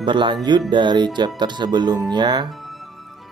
Berlanjut dari chapter sebelumnya,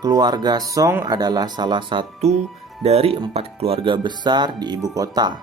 keluarga Song adalah salah satu dari 4 keluarga besar di ibu kota.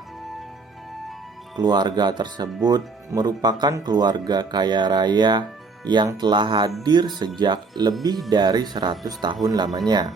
Keluarga tersebut merupakan keluarga kaya raya yang telah hadir sejak lebih dari 100 tahun lamanya.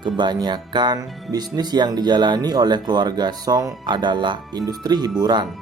Kebanyakan bisnis yang dijalani oleh keluarga Song adalah industri hiburan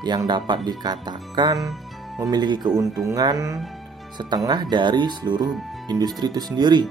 yang dapat dikatakan memiliki keuntungan setengah dari seluruh industri itu sendiri.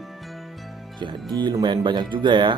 Jadi lumayan banyak juga ya.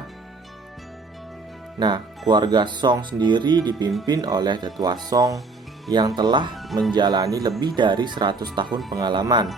Nah, keluarga Song sendiri dipimpin oleh tetua Song yang telah menjalani lebih dari 100 tahun pengalaman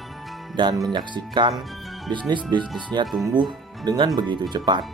dan menyaksikan bisnis-bisnisnya tumbuh dengan begitu cepat.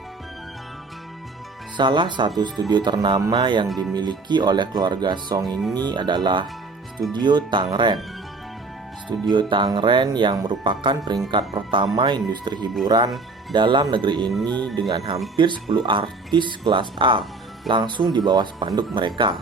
Salah satu studio ternama yang dimiliki oleh keluarga Song ini adalah Studio Tangren. Studio Tangren yang merupakan peringkat pertama industri hiburan dalam negeri ini dengan hampir 10 artis kelas A langsung di bawah spanduk mereka.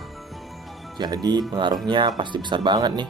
Jadi pengaruhnya pasti besar banget nih.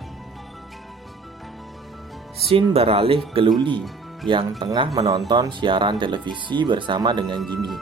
Scene beralih ke Luli yang tengah menonton siaran televisi bersama dengan Jimmy.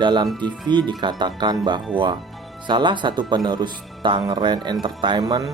Dalam TV dikatakan bahwa salah satu penerus Tangren Entertainment,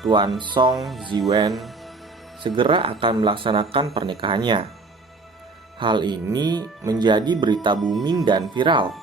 Tuan Song Ziwen, segera akan melaksanakan pernikahannya. Hal ini menjadi berita booming dan viral.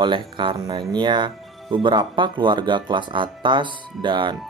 Oleh karenanya, beberapa keluarga kelas atas dan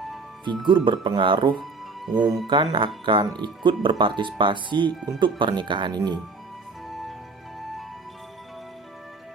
figur berpengaruh mengumumkan akan ikut berpartisipasi untuk pernikahan ini.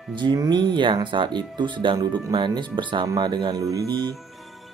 Jimmy yang saat itu sedang duduk manis bersama dengan Luli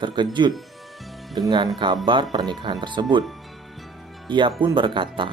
terkejut dengan kabar pernikahan tersebut. Ia pun berkata,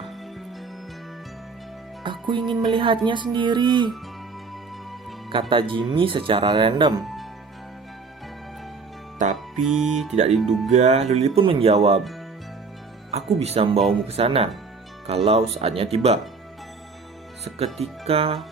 "Aku ingin melihatnya sendiri," kata Jimmy secara random. Tapi tidak diduga, Luli pun menjawab, "Aku bisa membawamu ke sana kalau saatnya tiba." Seketika,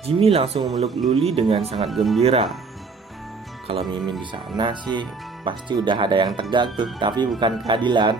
Jimmy langsung memeluk Luli dengan sangat gembira. Kalau Mimin di sana sih pasti udah ada yang tegak tuh, tapi bukan keadilan.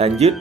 Lanjut,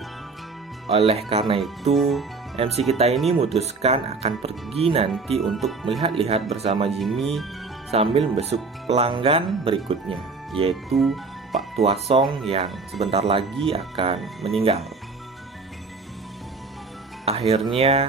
oleh karena itu MC kita ini memutuskan akan pergi nanti untuk melihat-lihat bersama Jimmy sambil membesuk pelanggan berikutnya, yaitu Pak Tua Song yang sebentar lagi akan meninggal. Akhirnya,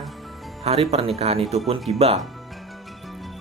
hari pernikahan itu pun tiba.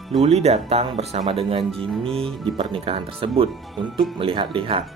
Luli datang bersama dengan Jimmy di pernikahan tersebut untuk melihat-lihat.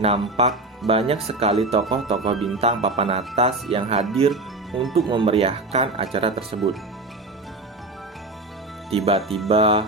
Nampak banyak sekali tokoh-tokoh bintang papan atas yang hadir untuk memeriahkan acara tersebut. Tiba-tiba,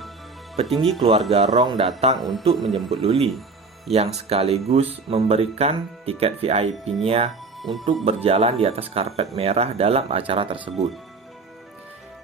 petinggi keluarga Rong datang untuk menjemput Luli, yang sekaligus memberikan tiket VIP-nya untuk berjalan di atas karpet merah dalam acara tersebut.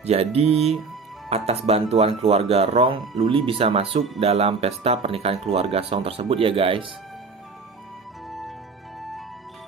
Jadi, atas bantuan keluarga Rong, Luli bisa masuk dalam pesta pernikahan keluarga Song tersebut ya guys.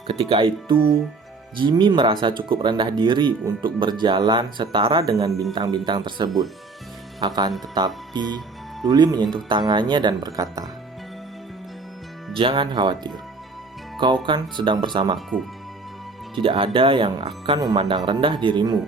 Ketika itu, Jimmy merasa cukup rendah diri untuk berjalan setara dengan bintang-bintang tersebut. Akan tetapi, Luli menyentuh tangannya dan berkata, "Jangan khawatir, kau kan sedang bersamaku. Tidak ada yang akan memandang rendah dirimu."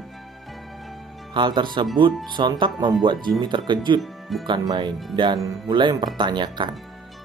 Hal tersebut sontak membuat Jimmy terkejut bukan main dan mulai mempertanyakan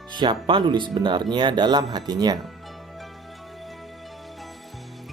siapa Luli sebenarnya dalam hatinya.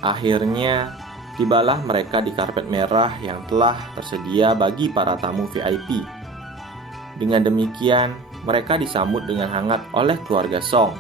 Akhirnya, tibalah mereka di karpet merah yang telah tersedia bagi para tamu VIP. Dengan demikian, mereka disambut dengan hangat oleh keluarga Song.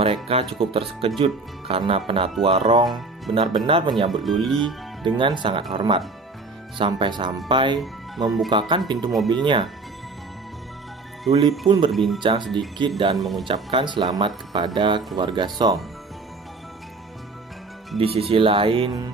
Mereka cukup terkejut karena penatua Rong benar-benar menyambut Luli dengan sangat hormat, sampai-sampai membukakan pintu mobilnya. Luli pun berbincang sedikit dan mengucapkan selamat kepada keluarga Song. Di sisi lain,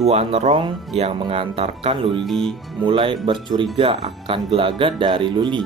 Tuan Rong yang mengantarkan Luli mulai bercuriga akan gelagat dari Luli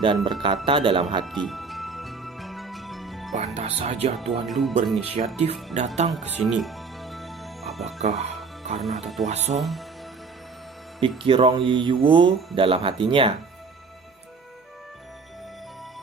dan berkata dalam hati, "Pantas saja Tuan Lu berinisiatif datang ke sini. Apakah karena tetua Song?" pikir Rong Yiyuo dalam hatinya.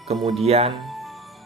Kemudian,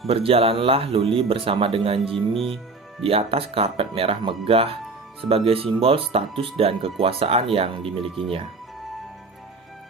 Berjalanlah Luli bersama dengan Jimmy di atas karpet merah megah sebagai simbol status dan kekuasaan yang dimilikinya.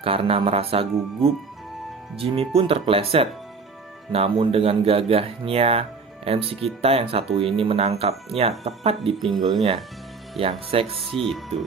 Karena merasa gugup, Jimmy pun terpleset. Namun dengan gagahnya, MC kita yang satu ini menangkapnya tepat di pinggulnya yang seksi itu.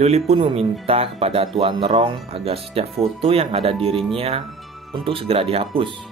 Luli pun meminta kepada Tuan Rong agar setiap foto yang ada dirinya untuk segera dihapus.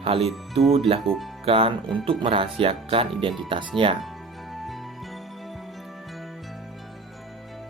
Hal itu dilakukan untuk merahasiakan identitasnya.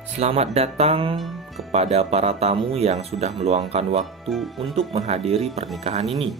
Selamat datang kepada para tamu yang sudah meluangkan waktu untuk menghadiri pernikahan ini.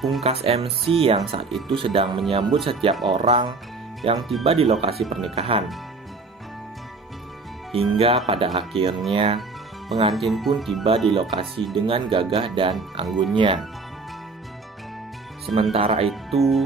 Pungkas MC yang saat itu sedang menyambut setiap orang yang tiba di lokasi pernikahan. Hingga pada akhirnya, pengantin pun tiba di lokasi dengan gagah dan anggunnya. Sementara itu,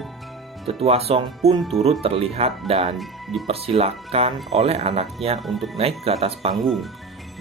Tetua Song pun turut terlihat dan dipersilakan oleh anaknya untuk naik ke atas panggung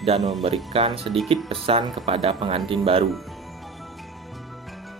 dan memberikan sedikit pesan kepada pengantin baru.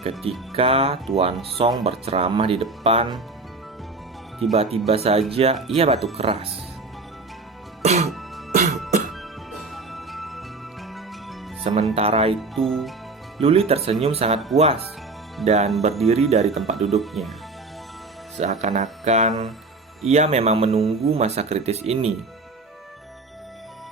Ketika Tuan Song berceramah di depan, tiba-tiba saja ia batuk keras. Sementara itu, Luli tersenyum sangat puas dan berdiri dari tempat duduknya. Seakan-akan ia memang menunggu masa kritis ini.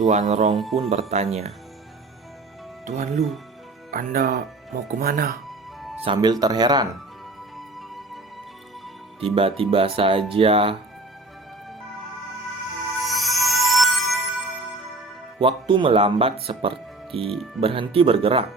Tuan Rong pun bertanya, "Tuan Lu, Anda mau kemana?" Sambil terheran. Tiba-tiba saja waktu melambat seperti berhenti bergerak,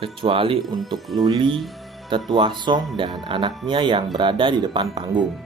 kecuali untuk Luli, Tetua Song, dan anaknya yang berada di depan panggung.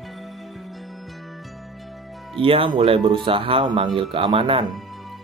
Ia mulai berusaha memanggil keamanan,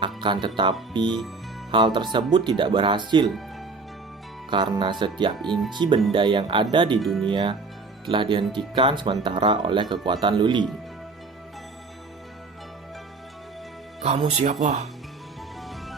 akan tetapi hal tersebut tidak berhasil karena setiap inci benda yang ada di dunia telah dihentikan sementara oleh kekuatan Luli. "Kamu siapa?"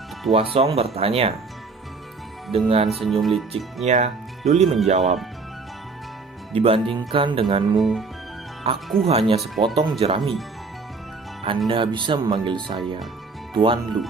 Tetua Song bertanya. Dengan senyum liciknya, Luli menjawab, "Dibandingkan denganmu, aku hanya sepotong jerami. Anda bisa memanggil saya Tuan Lu.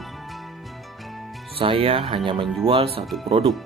Saya hanya menjual satu produk,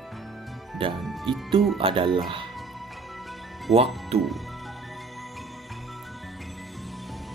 dan itu adalah waktu."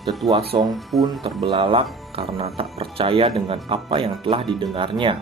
Tetua Song pun terbelalak karena tak percaya dengan apa yang telah didengarnya.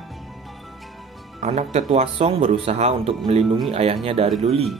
Anak Tetua Song berusaha untuk melindungi ayahnya dari Luli.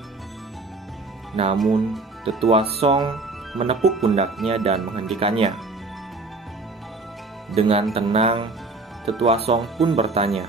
Namun, Tetua Song menepuk pundaknya dan menghentikannya. Dengan tenang, Tetua Song pun bertanya,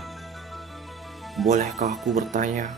"Bolehkah aku bertanya,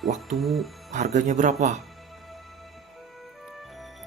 waktumu harganya berapa?"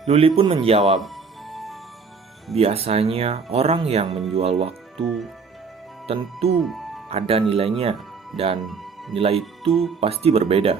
Luli pun menjawab, "Biasanya orang yang menjual waktu tentu ada nilainya dan nilai itu pasti berbeda.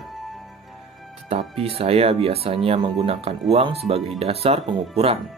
Tetapi saya biasanya menggunakan uang sebagai dasar pengukuran.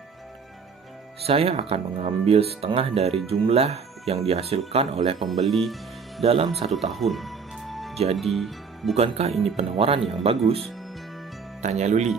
Saya akan mengambil setengah dari jumlah yang dihasilkan oleh pembeli dalam 1 tahun. Jadi, bukankah ini penawaran yang bagus?" tanya Luli.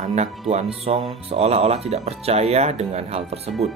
Anak Tuan Song seolah-olah tidak percaya dengan hal tersebut.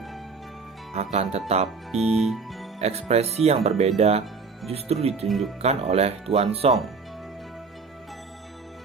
Akan tetapi, ekspresi yang berbeda justru ditunjukkan oleh Tuan Song.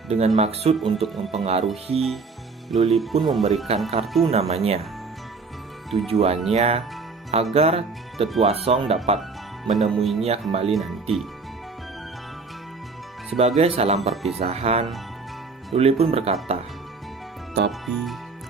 Dengan maksud untuk mempengaruhi, Luli pun memberikan kartu namanya. Tujuannya agar Tetua Song dapat menemuinya kembali nanti. Sebagai salam perpisahan, Luli pun berkata, "Tapi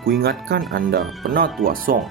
kuingatkan Anda, Penatua Song,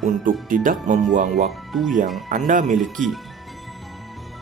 untuk tidak membuang waktu yang Anda miliki."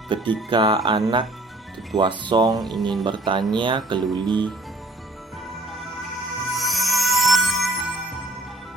Ketika anak Tetua Song ingin bertanya ke Luli,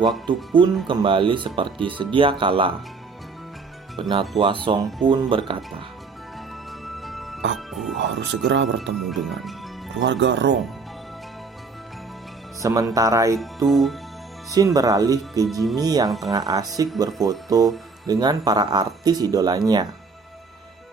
waktu pun kembali seperti sedia kala. Penatua Song pun berkata, "Aku harus segera bertemu dengan keluarga Rong." Sementara itu, Shin beralih ke Jimmy yang tengah asik berfoto dengan para artis idolanya.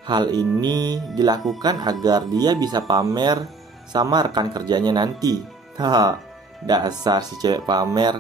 Hal ini dilakukan agar dia bisa pamer sama rekan kerjanya nanti. Haha, dasar si cewek pamer.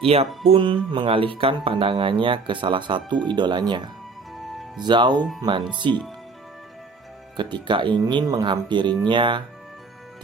Ia pun mengalihkan pandangannya ke salah satu idolanya, Zhao Manxi. Ketika ingin menghampirinya,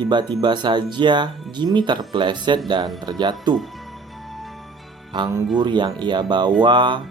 tiba-tiba saja Jimmy terpeleset dan terjatuh. Anggur yang ia bawa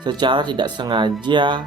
secara tidak sengaja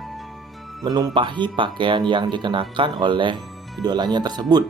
menumpahi pakaian yang dikenakan oleh idolanya tersebut.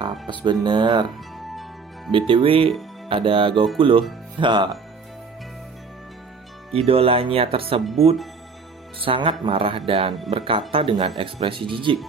Apes bener. BTW ada Goku loh. Idolanya tersebut sangat marah dan berkata dengan ekspresi jijik,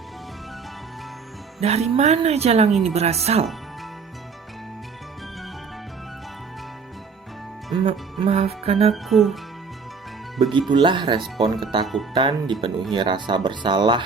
"Dari mana jalang ini berasal?" Maafkan aku. Begitulah respon ketakutan dipenuhi rasa bersalah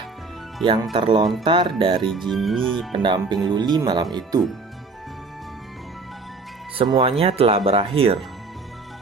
yang terlontar dari Jimmy, pendamping Luli malam itu. Semuanya telah berakhir,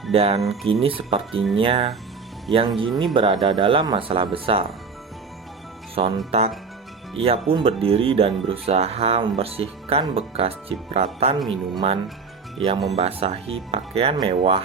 dan kini sepertinya yang Jimmy berada dalam masalah besar. Sontak, ia pun berdiri dan berusaha membersihkan bekas cipratan minuman yang membasahi pakaian mewah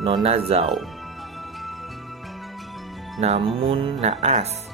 Nona Zhao. Namun naas,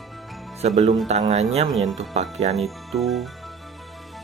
sebelum tangannya menyentuh pakaian itu,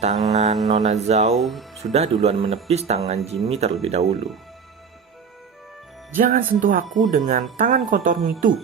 tangan Nona Zhao sudah duluan menepis tangan Jimmy terlebih dahulu. "Jangan sentuh aku dengan tangan kotormu itu,"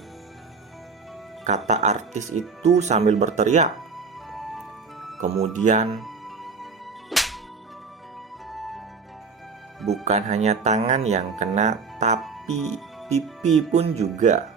kata artis itu sambil berteriak. Kemudian, bukan hanya tangan yang kena, tapi pipi pun juga.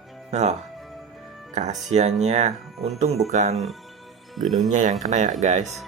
Kasiannya, untung bukan gunungnya yang kena ya guys.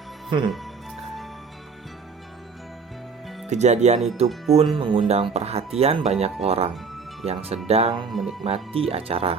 Kejadian itu pun mengundang perhatian banyak orang yang sedang menikmati acara.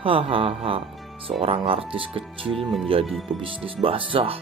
Hahaha, seorang artis kecil menjadi pebisnis basah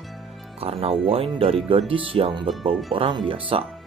karena wine dari gadis yang berbau orang biasa.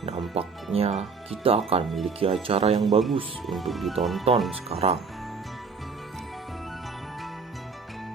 Nampaknya kita akan memiliki acara yang bagus untuk ditonton sekarang.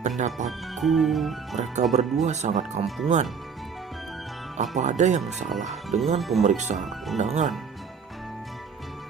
Pendapatku, mereka berdua sangat kampungan. Apa ada yang salah dengan pemeriksa undangan?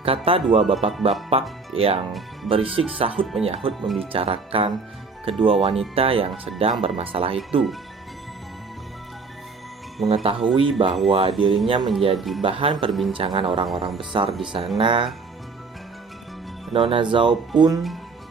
Kata dua bapak-bapak yang berisik sahut menyahut membicarakan kedua wanita yang sedang bermasalah itu. Mengetahui bahwa dirinya menjadi bahan perbincangan orang-orang besar di sana, Nona Zhao pun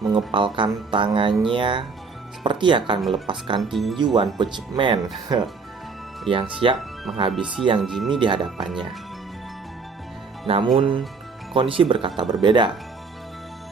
mengepalkan tangannya seperti akan melepaskan tinju One Punch Man yang siap menghabisi yang Jimmy di hadapannya. Namun, kondisi berkata berbeda.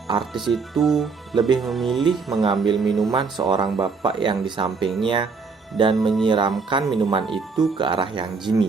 Artis itu lebih memilih mengambil minuman seorang bapak yang di sampingnya dan menyiramkan minuman itu ke arah yang Jimmy.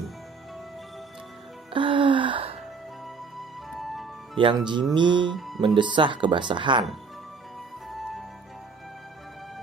Yang Jimmy mendesah kebasahan.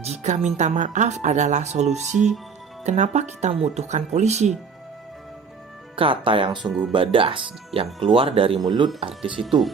"Jika minta maaf adalah solusi, kenapa kita membutuhkan polisi?" Kata yang sungguh badas yang keluar dari mulut artis itu.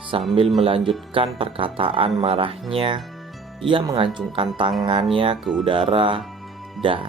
Sambil melanjutkan perkataan marahnya, ia mengacungkan tangannya ke udara dan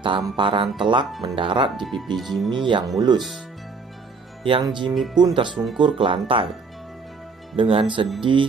tamparan telak mendarat di pipi Jimmy yang mulus. Yang Jimmy pun tersungkur ke lantai. Dengan sedih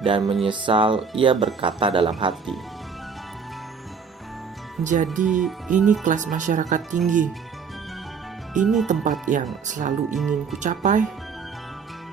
dan menyesal, ia berkata dalam hati, "Jadi ini kelas masyarakat tinggi. Ini tempat yang selalu ingin kucapai."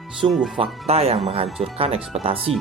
Sungguh fakta yang menghancurkan ekspektasi.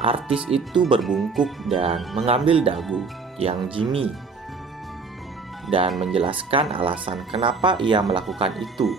Artis itu berbungkuk dan mengambil dagu yang Jimmy dan menjelaskan alasan kenapa ia melakukan itu,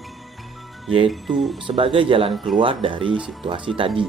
yaitu sebagai jalan keluar dari situasi tadi.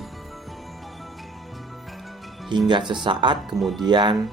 Hingga sesaat kemudian,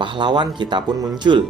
pahlawan kita pun muncul.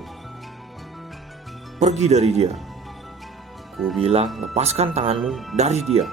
"Pergi dari dia. Ku bilang lepaskan tanganmu dari dia."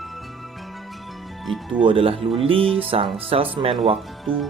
Itu adalah Luli, sang salesman waktu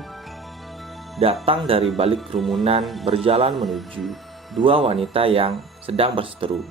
datang dari balik kerumunan berjalan menuju dua wanita yang sedang berseteru.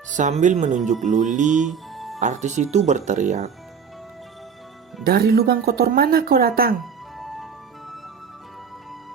Sambil menunjuk Luli, artis itu berteriak, "Dari lubang kotor mana kau datang?"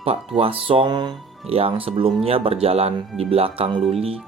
Pak Tua Song yang sebelumnya berjalan di belakang Luli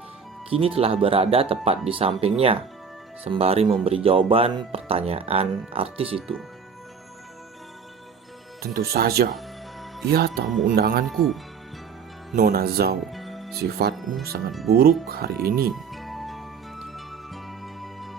kini telah berada tepat di sampingnya, sembari memberi jawaban pertanyaan artis itu. "Tentu saja, ia tamu undanganku. Nona Zhao, sifatmu sangat buruk hari ini."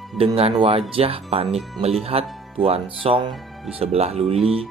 Dengan wajah panik melihat Tuan Song di sebelah Luli,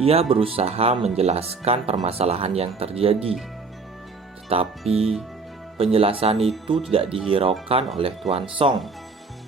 ia berusaha menjelaskan permasalahan yang terjadi. Tetapi penjelasan itu tidak dihiraukan oleh Tuan Song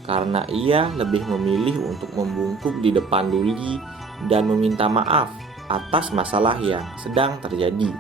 karena ia lebih memilih untuk membungkuk di depan Luli dan meminta maaf atas masalah yang sedang terjadi.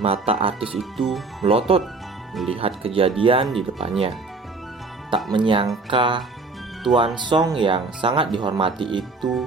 Mata artis itu melotot melihat kejadian di depannya. Tak menyangka Tuan Song yang sangat dihormati itu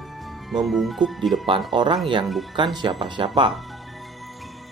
membungkuk di depan orang yang bukan siapa-siapa.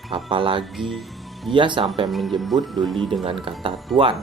Apalagi dia sampai menyebut Luli dengan kata Tuan.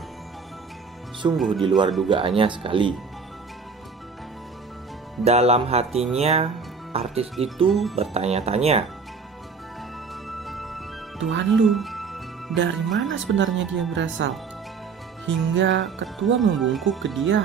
Sungguh di luar dugaannya sekali. Dalam hatinya, artis itu bertanya-tanya, "Tuan Lu, dari mana sebenarnya dia berasal? Hingga ketua membungkuk ke dia."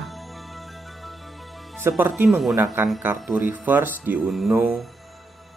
Seperti menggunakan kartu reverse di Uno,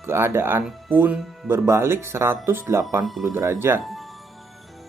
keadaan pun berbalik 180 derajat.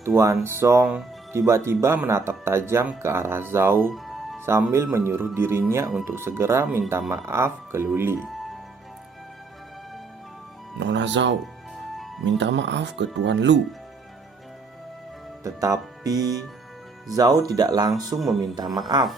Tuan Song tiba-tiba menatap tajam ke arah Zhao sambil menyuruh dirinya untuk segera minta maaf ke Luli. "Nona Zhao, minta maaf ke Tuan Lu." Tetapi Zhao tidak langsung meminta maaf.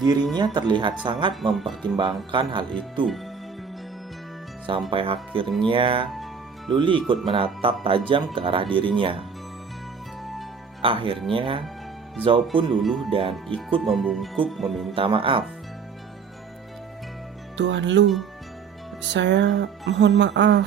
Dirinya terlihat sangat mempertimbangkan hal itu. Sampai akhirnya Luli ikut menatap tajam ke arah dirinya. Akhirnya Zhao pun luluh dan ikut membungkuk meminta maaf. "Tuan Lu, saya mohon maaf,"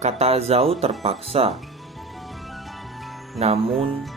kata Zhao terpaksa. Namun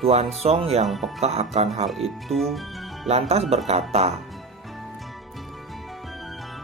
Tuan Song yang peka akan hal itu lantas berkata,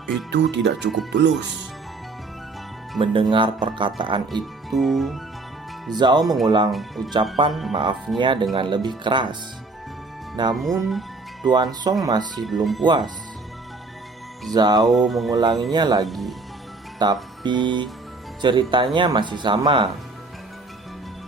"Itu tidak cukup tulus." Mendengar perkataan itu, Zhao mengulang ucapan maafnya dengan lebih keras. Namun Tuan Song masih belum puas. Zhao mengulanginya lagi, tapi ceritanya masih sama.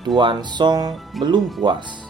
Tuan Song belum puas.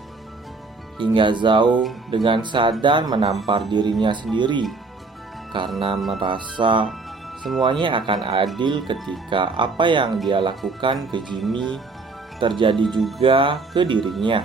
Hingga Zhao dengan sadar menampar dirinya sendiri karena merasa semuanya akan adil ketika apa yang dia lakukan ke Jimmy terjadi juga ke dirinya.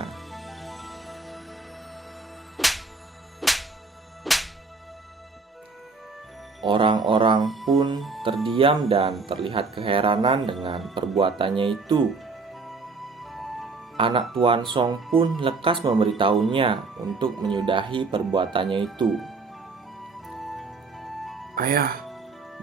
Orang-orang pun terdiam dan terlihat keheranan dengan perbuatannya itu. Anak Tuan Song pun lekas memberitahunya untuk menyudahi perbuatannya itu. "Ayah,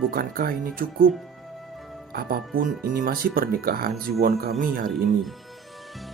bukankah ini cukup? Apapun ini masih pernikahan Ziwon kami hari ini,"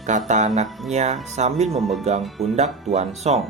kata anaknya sambil memegang pundak Tuan Song.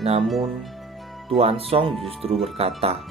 Namun Tuan Song justru berkata,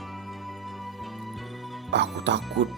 "Aku takut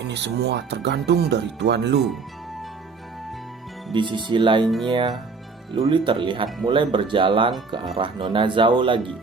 ini semua tergantung dari Tuan Lu." Di sisi lainnya, Luli terlihat mulai berjalan ke arah Nona Zhao lagi.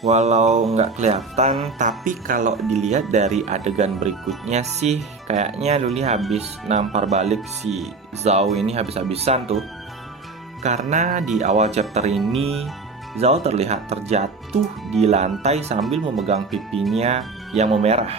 Walau nggak kelihatan, tapi kalau dilihat dari adegan berikutnya sih, kayaknya Luli habis nampar balik si Zhao ini habis-habisan tuh. Karena di awal chapter ini, Zhao terlihat terjatuh di lantai sambil memegang pipinya yang memerah.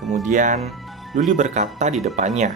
Kemudian Luli berkata di depannya,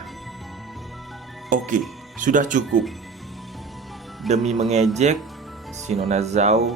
"Oke, sudah cukup." Demi mengejek si Nona Zhao,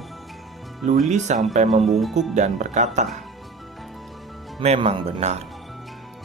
Luli sampai membungkuk dan berkata, "Memang benar,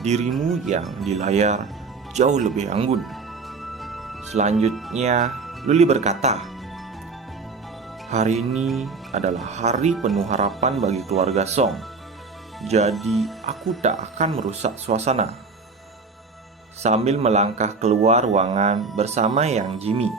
dirimu yang di layar jauh lebih anggun." Selanjutnya, Luli berkata, "Hari ini adalah hari penuh harapan bagi keluarga Song. Jadi, aku tak akan merusak suasana." sambil melangkah keluar ruangan bersama Yang Jimmy.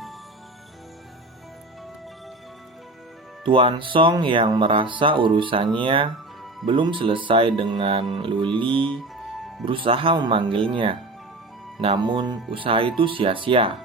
Tuan Song yang merasa urusannya belum selesai dengan Luli berusaha memanggilnya, namun usaha itu sia-sia.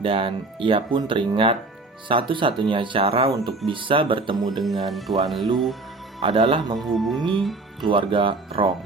Dan ia pun teringat satu-satunya cara untuk bisa bertemu dengan Tuan Lu adalah menghubungi keluarga Rong.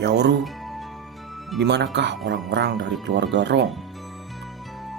"Yoru, di manakah orang-orang dari keluarga Rong?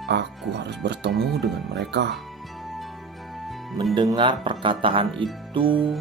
Aku harus bertemu dengan mereka." Mendengar perkataan itu,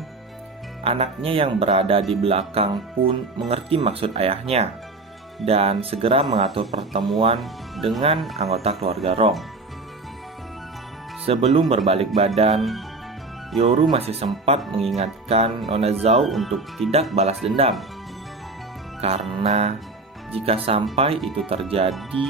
anaknya yang berada di belakang pun mengerti maksud ayahnya dan segera mengatur pertemuan dengan anggota keluarga Rong. Sebelum berbalik badan, Yoru masih sempat mengingatkan Nona Zhao untuk tidak balas dendam, karena jika sampai itu terjadi,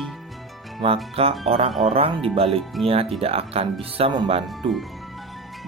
maka orang-orang di baliknya tidak akan bisa membantu,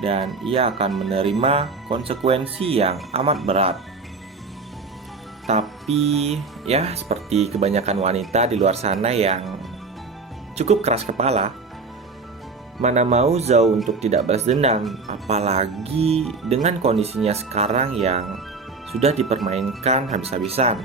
dan ia akan menerima konsekuensi yang amat berat. Tapi ya seperti kebanyakan wanita di luar sana yang cukup keras kepala, mana mau Zhao untuk tidak balas dendam, apalagi dengan kondisinya sekarang yang sudah dipermainkan habis-habisan.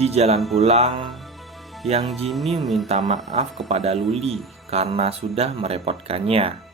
Di jalan pulang, Yang Jimmy minta maaf kepada Luli karena sudah merepotkannya.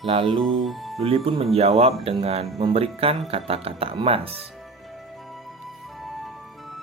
Lalu Luli pun menjawab dengan memberikan kata-kata emas.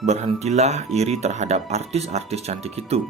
"Berhentilah iri terhadap artis-artis cantik itu.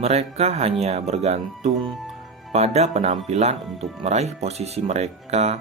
Mereka hanya bergantung pada penampilan untuk meraih posisi mereka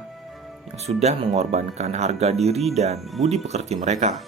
yang sudah mengorbankan harga diri dan budi pekerti mereka.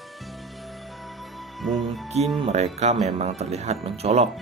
Mungkin mereka memang terlihat mencolok,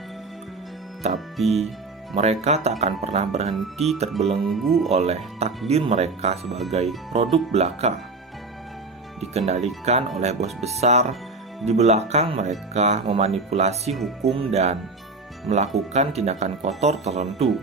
tapi mereka tak akan pernah berhenti terbelenggu oleh takdir mereka sebagai produk belaka, dikendalikan oleh bos besar di belakang mereka memanipulasi hukum dan melakukan tindakan kotor tertentu."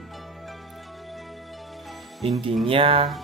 Intinya,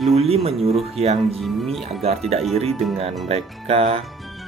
Luli menyuruh Yang Jimmy agar tidak iri dengan mereka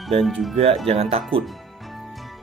dan juga jangan takut.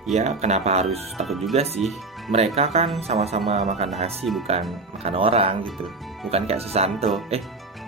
Ya, kenapa harus takut juga sih? Mereka kan sama-sama makan nasi, bukan makan orang gitu. Bukan kayak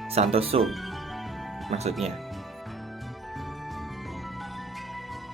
Santoso maksudnya.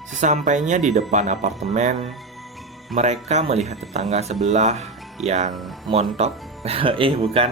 Sesampainya di depan apartemen, mereka melihat tetangga sebelah yang montok. Bukan,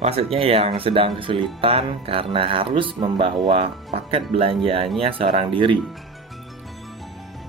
maksudnya yang sedang kesulitan karena harus membawa paket belanjaannya seorang diri.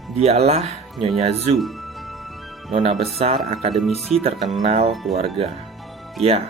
Dialah Nyonya Zhu, nona besar akademisi terkenal keluarga. Ya,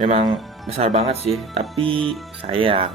memang besar banget sih, tapi sayang,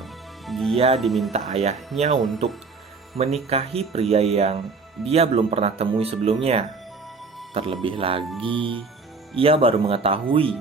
dia diminta ayahnya untuk menikahi pria yang dia belum pernah temui sebelumnya. Terlebih lagi, ia baru mengetahui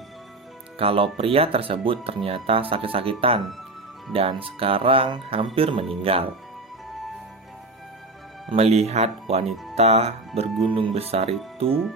kalau pria tersebut ternyata sakit-sakitan dan sekarang hampir meninggal. Melihat wanita bergunung besar itu,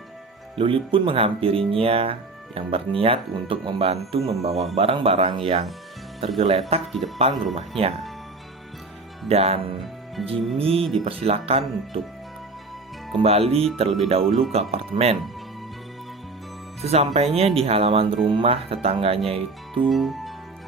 Luli pun menghampirinya yang berniat untuk membantu membawa barang-barang yang tergeletak di depan rumahnya. Dan Jimmy dipersilakan untuk kembali terlebih dahulu ke apartemen. Sesampainya di halaman rumah tetangganya itu,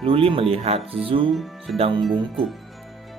Luli melihat Zhu sedang membungkuk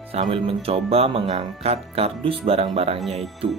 sambil mencoba mengangkat kardus barang-barangnya itu.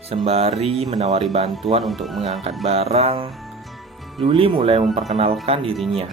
Sembari menawari bantuan untuk mengangkat barang, Luli mulai memperkenalkan dirinya.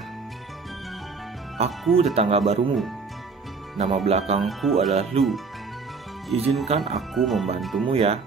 "Aku tetangga barumu. Nama belakangku adalah Lu. Izinkan aku membantumu ya,"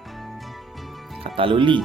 kata Luli.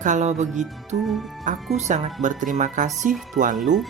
"Kalau begitu, aku sangat berterima kasih Tuan Lu.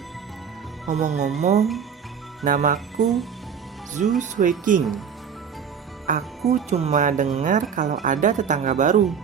Ngomong-ngomong, namaku Zhu Shuiqing. Aku cuma dengar kalau ada tetangga baru,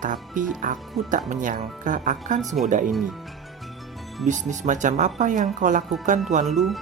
tapi aku tak menyangka akan semudah ini. Bisnis macam apa yang kau lakukan, Tuan Lu?"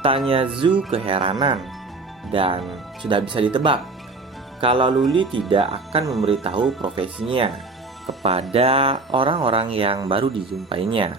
Tanya Zhu keheranan, dan sudah bisa ditebak kalau Luli tidak akan memberitahu profesinya, kepada orang-orang yang baru dijumpainya.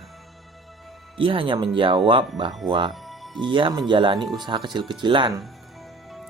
Ia hanya menjawab bahwa ia menjalani usaha kecil-kecilan,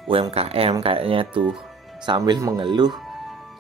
UMKM kayaknya tuh, sambil mengeluh,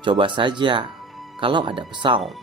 coba saja kalau ada pesaing.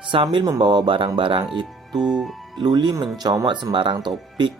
Sambil membawa barang-barang itu, Luli mencomot sembarang topik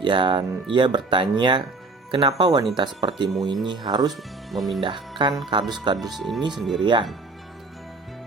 dan ia bertanya, kenapa wanita sepertimu ini harus memindahkan kardus-kardus ini sendirian?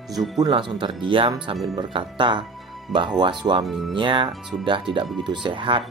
Zu pun langsung terdiam sambil berkata bahwa suaminya sudah tidak begitu sehat.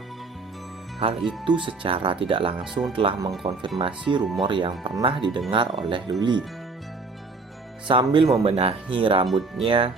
Hal itu secara tidak langsung telah mengkonfirmasi rumor yang pernah didengar oleh Luli. Sambil membenahi rambutnya,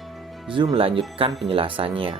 Zu melanjutkan penjelasannya.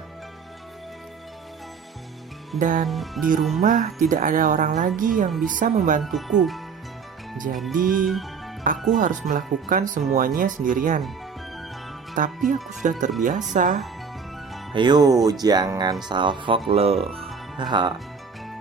Dan di rumah tidak ada orang lagi yang bisa membantuku. Jadi, aku harus melakukan semuanya sendirian. Tapi aku sudah terbiasa. Ayo, jangan salfok loh.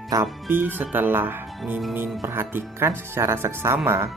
Tapi setelah Mimin perhatikan secara seksama,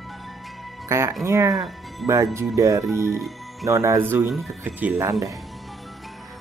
kayaknya baju dari Nona Zu ini kekecilan deh.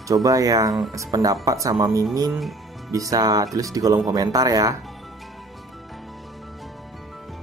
Coba yang sependapat sama Mimin bisa tulis di kolom komentar ya.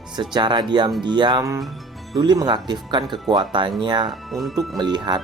Secara diam-diam, Luli mengaktifkan kekuatannya untuk melihat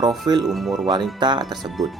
profil umur wanita tersebut.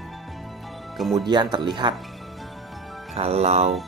Kemudian terlihat kalau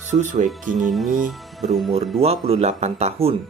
Su Shueqing ini berumur 28 tahun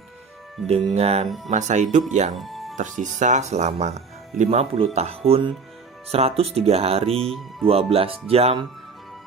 dengan masa hidup yang tersisa selama 50 tahun, 103 hari, 12 jam,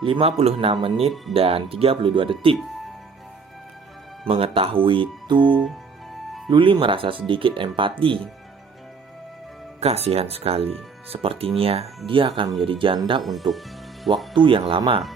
56 menit, dan 32 detik. Mengetahui itu, Luli merasa sedikit empati. Kasihan sekali, sepertinya dia akan menjadi janda untuk waktu yang lama.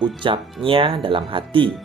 Ucapnya dalam hati.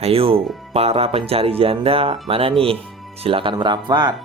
Hayo, para pencari janda mana nih? Silakan merapat.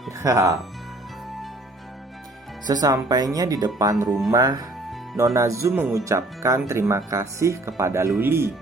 Sesampainya di depan rumah, Nona Zu mengucapkan terima kasih kepada Luli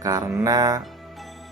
karena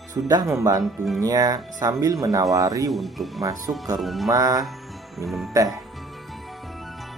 sudah membantunya sambil menawari untuk masuk ke rumah minum teh.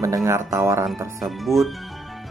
Mendengar tawaran tersebut,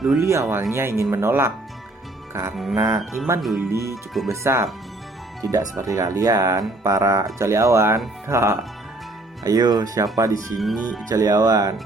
Luli awalnya ingin menolak karena iman Luli cukup besar. Tidak seperti kalian, para caliawan. Ayo, siapa di sini caliawan?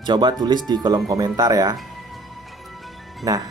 Coba tulis di kolom komentar ya. Nah,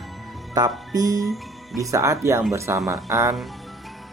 tapi di saat yang bersamaan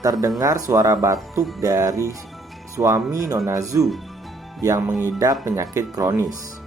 terdengar suara batuk dari suami Nona Zu yang mengidap penyakit kronis.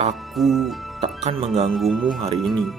Aku takkan mengganggumu hari ini,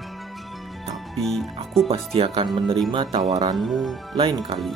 tapi aku pasti akan menerima tawaranmu lain kali.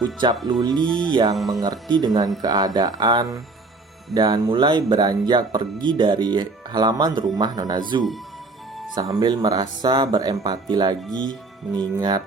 Ucap Luli yang mengerti dengan keadaan dan mulai beranjak pergi dari halaman rumah Nona Zu sambil merasa berempati lagi mengingat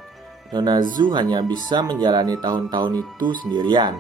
Nona Zu hanya bisa menjalani tahun-tahun itu sendirian.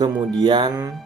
Kemudian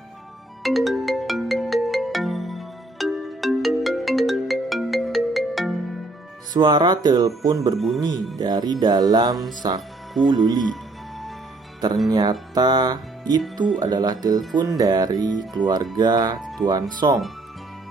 suara telepon berbunyi dari dalam saku Luli. Ternyata itu adalah telepon dari keluarga Tuan Song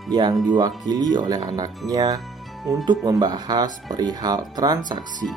yang diwakili oleh anaknya untuk membahas perihal transaksi.